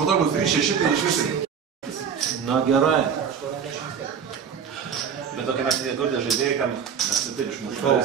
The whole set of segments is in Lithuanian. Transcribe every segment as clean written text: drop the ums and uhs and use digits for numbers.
Po to bus 3-6, tai iš visai. Na gerai. Bet tokia mes įgurdė žaidėjai, kam mes taip išmušau.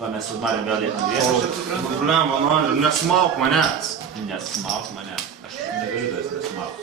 Va, mes su Marium gal liekam vieną. Problema, noriu, nesmauk manęs. Nesmauk mane. Aš negaliu tas nesmauk.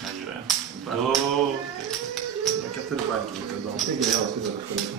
Nežiūrėjau. 4 bankiai, tai įdomu. Tai geriausiai dar kažkodėl.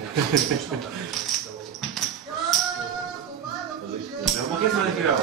Gal mokės mane geriau?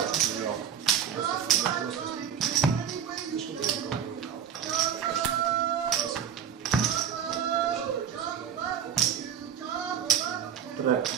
Trek.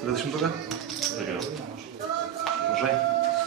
30 tokia? Žiūrėjau. Užai.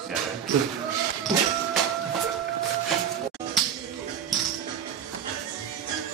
Gerai.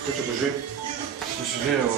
Kaip čia pažiūrėjai? Sužiūrėjau.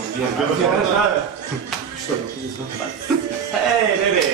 Hei, bebė!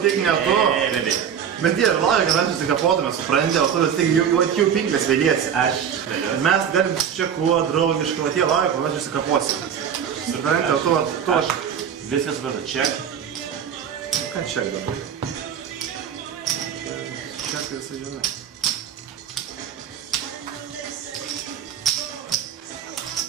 Tik ne tu. Hei, bebė! Bet jie ir laukia, kad mes susikapotume, suprantė, o tu vis tik jau pinklės vėliesi. Aš vėliau. Mes galim čia kuo draugiškai, o tie laukia, kol mes susikaposim. Suprantė, o tu aš... Viskas suprantu, ček. Ką čia dabar? Čia tai visai žinai.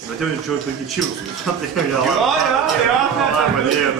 Bet jau čia tokį čirvus. Tai jau Jo.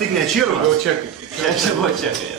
Tik ne čirvas. Jau čekai. Čia buvo čekai.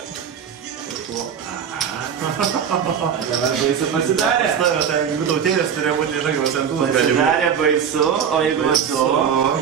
Dabar baisu pasidarė. Tai tautėlės turėjo būti nežinai, tūzas. Pasidarė baisu, o jeigu tu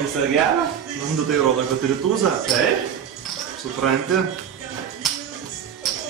visą gerą? Nu, tai rodo, kad turi tūzą. Taip. Supranti?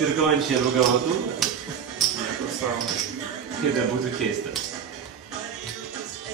Pirkau ant šėrų gavo tūzą. Nieko savo. Kaip be būtų keista.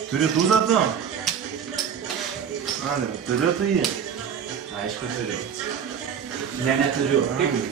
Turi tūzą tu? Andriu, turiu tu jį? Aišku, turiu. Ne, neturiu.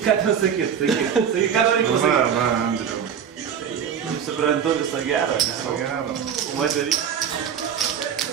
Ką tu sakyt? Sakyk, ką tu reikia pasakyti? Va, Andriu. Kaip suprantu, viso gero, ne? Viso gero. Materi.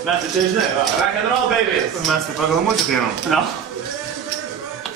Mes tai čia žinai, rock and roll babies. Mes tai pagal muziką jau. No.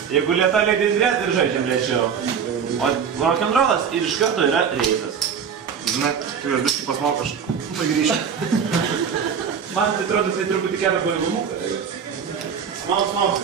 Jeigu lėta lėdindrė, tai ir žaidžiam lėčiau. O rock and rollas ir iš karto yra reisas. Žinai, tu jas biškai pasmauk aš. Pagrįšiu. Man tai atrodo, tai truputį kelia pajėgumų. Smauk.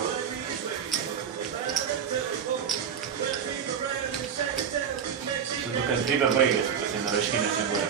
Tu kantrybę baigėsi, tas eina raškinės nebūrė.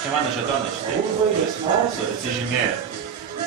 Čia mano žetonas šitai. Su atsižymėjo.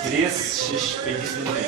3, 6, 5 minutai.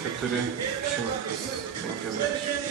Keturi šimtas 50.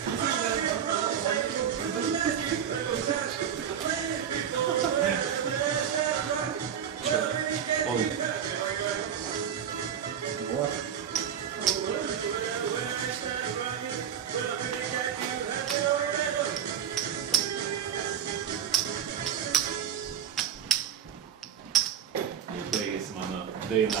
Daina.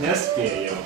Nespėjau.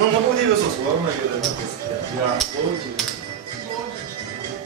Nu, pabūdė visus formą, gerai nepasikėti. Ja, plaudžiai.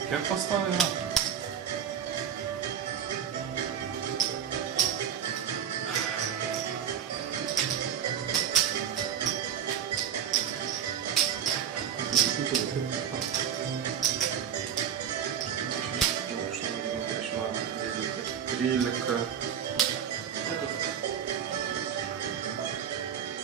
Kiek pastovi yra?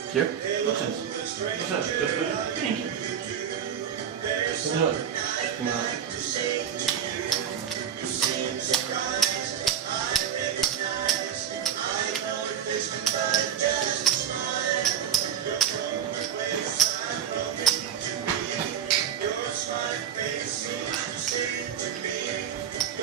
Kiek?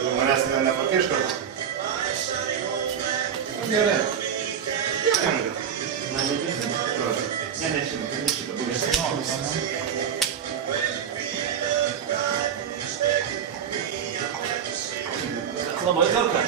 Manęs nepakai iš karto. Gerai. Gerai. Man neprisimenu. Ne, šitą. Labai garka.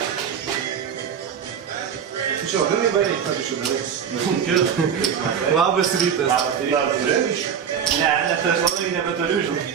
Tačiau, gana įvairiai, ką tu šių darai? Labas rytas. Ne, nes aš labai nebeturiu, žinai.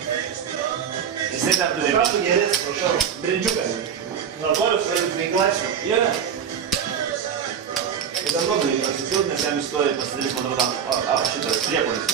Jisai dar turi. Ką tu geris, prašau? Brindžiuką. Noriu su 5 laipsnių. Yra. Ir dar labai pasipilti, nes jam įstoja pasidarys, man atrodo, šitas priepolis.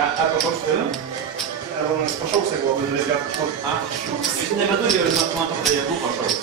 Arba koks turiu? Arba manęs pašauks, jeigu labai norės gal kažkokį. Jis nebeturi ir man atrodo, jėgų pašauks.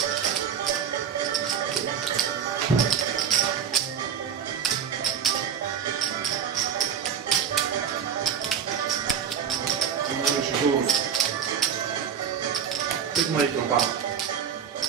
Tik man reikia trumpam.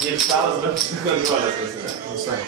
Ir stalas, bet kontrolės prasideda. Visai.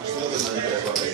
Aš manau, kad man reikia kuo tai.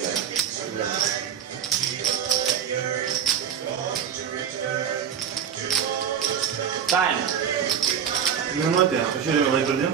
Time. Minutė, pažiūrėjome laikrodį.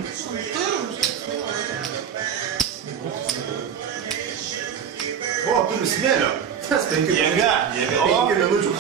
O, turi smėlio. Tas 5 Jėga. 5 minučių.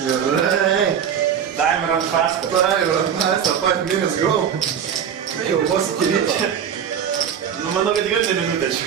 Gerai. Time run fast. Time run fast, 5 minutes go. Tai jau vos iki ryto. Nu, manau, kad tikrai ne minutė čia.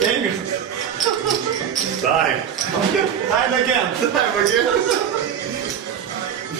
5. Time. Time again. Time again.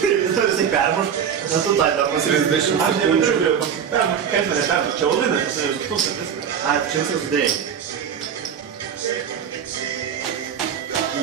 Jisai permuš. Na tu tai dar pas 30 Aš sekundžių. nebeturiu. Kas mane permuš? Čia Ulina, tas jau stūksta viską. A, čia viskas sudėjai.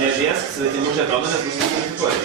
Neviesk svetimų žetonų, nes bus nusikvalifikuoji.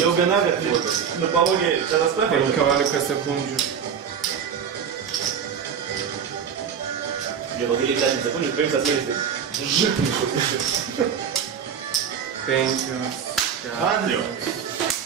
Jau gana, kad nupavogė čia tas pefai. 15 sekundžių. Jau labai 10 sekundžių, 5 asmenys. Penkios. Andriu.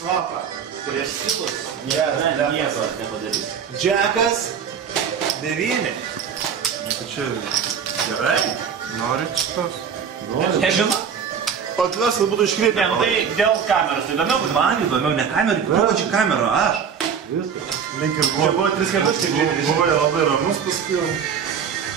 Lapa. Prieš stiklus. Nieko nepadarys. Džekas. 9. Tai čia Gerai. norit šitos? Nežinau. Patvers, kad būtų iškreipę. Ne, nu tai dėl kameros, tai įdomiau, kad Man įdomiau, ne kamera, kokia čia kamera, aš. Link ir čia buvo 3 kartus tik greitai. Buvo labai ramus paskui.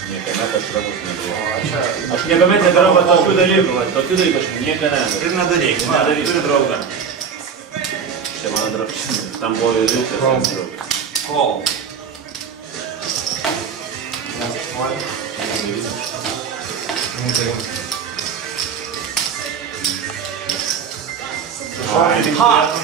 Niekuomet aš ramus nebuvo. Aš niekuomet nedarau va tokių dalykų, aš niekada nedarau. Ir nedaryk. Nedaryk. Turi draugą. Čia mano draugas. Tam buvo ir rimtas draugas. Kol.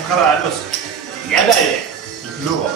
Karalius. Nedarė. Kliuvo.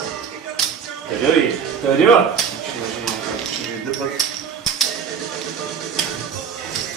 Turiu jį. Turiu.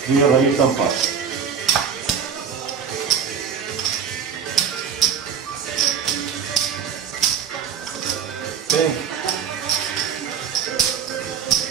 Yra įtampa.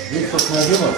Vyksta smaugimas.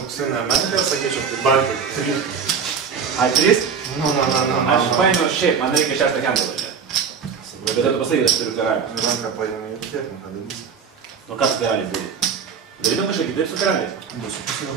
Auksinė mentė, sakyčiau, tai bankai. 3. Ai, 3? Nu. Aš paėmiau šiaip, man reikia 6 kentą čia. Bet tu pasakyti, aš turiu karalių. Ranką paėmė ir tiek, ką darys. Nu ką su karaliais daryti? Darytum kažką kitaip su karaliais? Būsiu pusiau.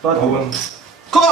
Spartu. Ko?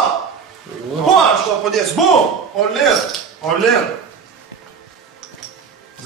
Ko aš to padėsiu? Bum! Olin! Olin!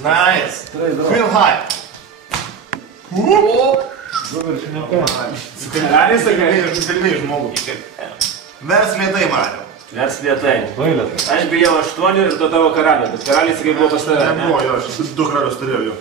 Nice! Feel high! Karaliais sakai? Kalbėjai žmogų. Vers lėtai, Mariau. Vers lėtai. Bailėtas. Aš bijau 8 ir to tavo karalių, bet karaliai sakai buvo pas tave, ne? Nebuvo jo, aš 2 karalius turėjau jau.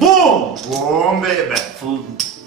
Bum! Bum, baby!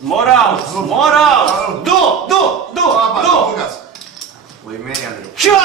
Morals! Morals! 2! Lukas. Laimėjai, Andriu. Čia,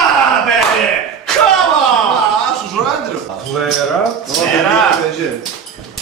baby! Come on! Aš už Andriu. Vaira. Nėra.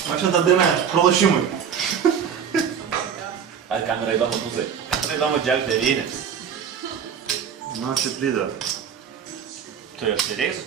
Man čia ta daina pralašimui. Ar kamera įdomu tūsai? Tai įdomu Jack 9. Nu, aš taip lyder. Tu jos lydėjus?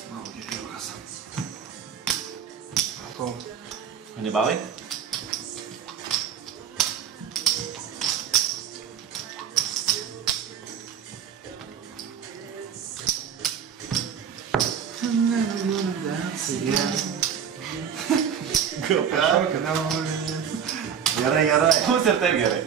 Smaugi vyrukas. Hanibalai? Gerai, gerai. Bus ir taip gerai.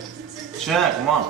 Čia, man.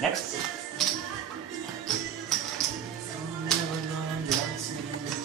Next.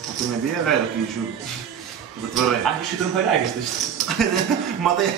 O tu nebijai veido, kai žiūri? Atvarai. Aš iš trumpą regis. Matai,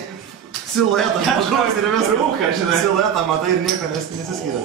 siluetą, mažos ir viską. Rūką, žinai. Siluetą matai ir nieko nesiskiria.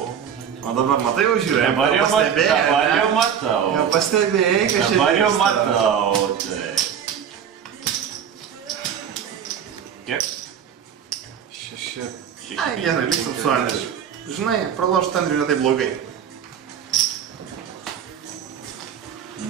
O dabar matai jau žiūrėjai, Dabar jau matau. Jau pastebėjai, kad šiandien. Dabar jau matau. Kiek? 6. Ai, gerai, liksim su Andriu. Žinai, pralošti Andriu ne taip blogai.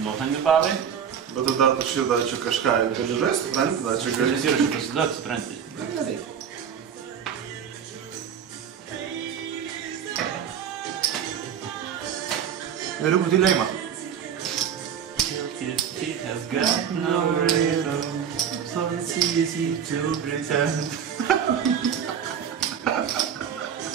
Nuotandi balai. Bet tada čia kažką gali žaisti, supranti, tada čia gali. Aš įrašau pasiduoti, supranti. Galiu būti leimą. Has got no rhythm, so it's easy to pretend.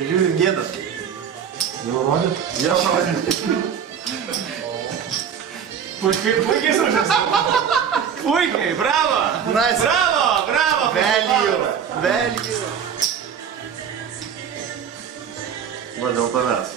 Žiūrim gėdas. Jau rodyt? Jau rodyt. Puikiai sužas. Puikiai, bravo. Nice. Bravo, bravo. Value. Va, dėl tavęs.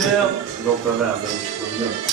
Dėl. Dėl tavęs, dar užkabinti.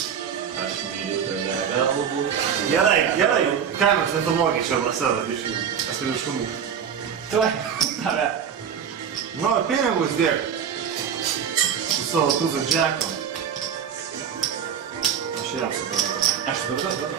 Aš myliu tave galbūt. Gerai. Ką mes nefilmuokiai čia prasėda, biškai. Asmeniškumų. Tuoj, tave. Nu, pinigus dėk. Su savo tuzo džeko. Aš jam supratau. Aš supratau.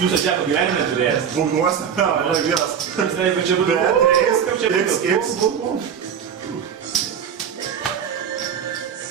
Tu su Džeko gyvenime turėjęs. Būgnuose? Na, vyras. Žinai, kad čia būtų. Kaip čia būtų? X.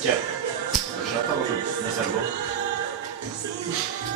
Čia. Žinau tavo žodžiu. Nesvarbu.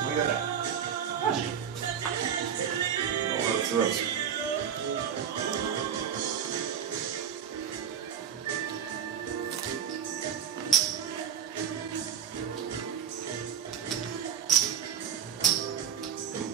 Nu, gerai. Mažai. O, atsiversiu.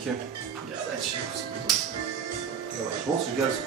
Gerai, čia jau supratau. Gerai, aš balsų gersiu.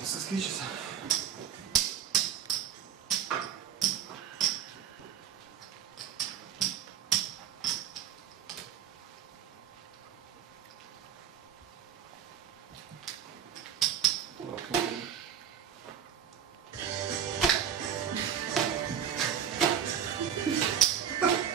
Viskas keičiasi.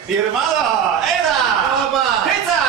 Ir mano, eina! Opa! Pizza!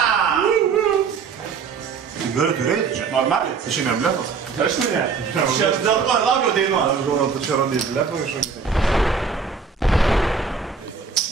Tai gali turėti čia. Normaliai. Tai čia ne blefas. Aš ne. Čia aš dėl to ir laukiau dainuoti. Aš galvoju, tu čia radai blefą kažkokį.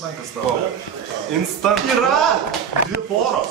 Laikas tavo. Instant. Yra! 2 poros.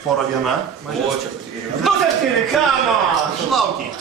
Pora viena. Du 7, come on! Išlaukiai.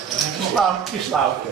Išlaukiu.